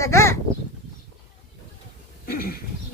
Daga!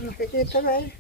Nakikita ba eh?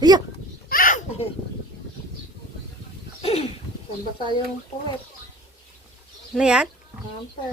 Iya! Saan ba tayo ng puwet? Ano yan? Hamper.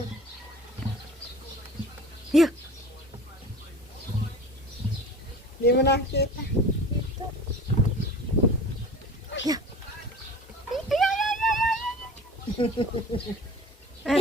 Iya! Hindi mo nakikita. Dito. Iya!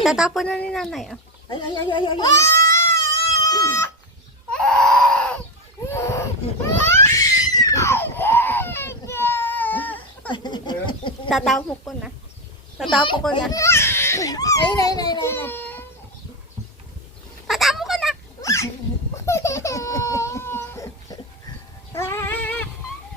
Tatapon na ni nanay. Oh. Ay, ay, ay, ay, ay, ay. Tatapo ko na. Tatapo ko na. Ay, ay, ay, ay, ay. Tatapo ko na.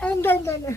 Ang ganda na.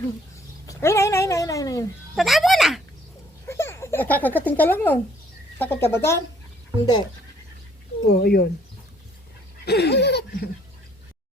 Ay, ay, ay, ay, ay, ay. Tatapo na. Nakakagating ka lang, no? Takot ka ba dyan? Hindi. Oo, yun.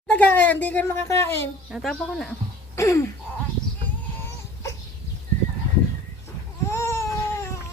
Nagain, hindi ka makakain. Tatapo ko na.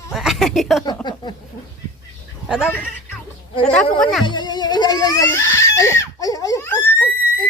Ayaw. Tatapo. Tatapo ko na. Ay, ay, ay, ay, ay, ay, ay, ay, ay, ay, ay.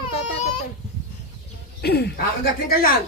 Natatakot eh. Kakagating ka yan!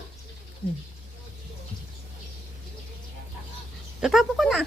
Tatapo ko na.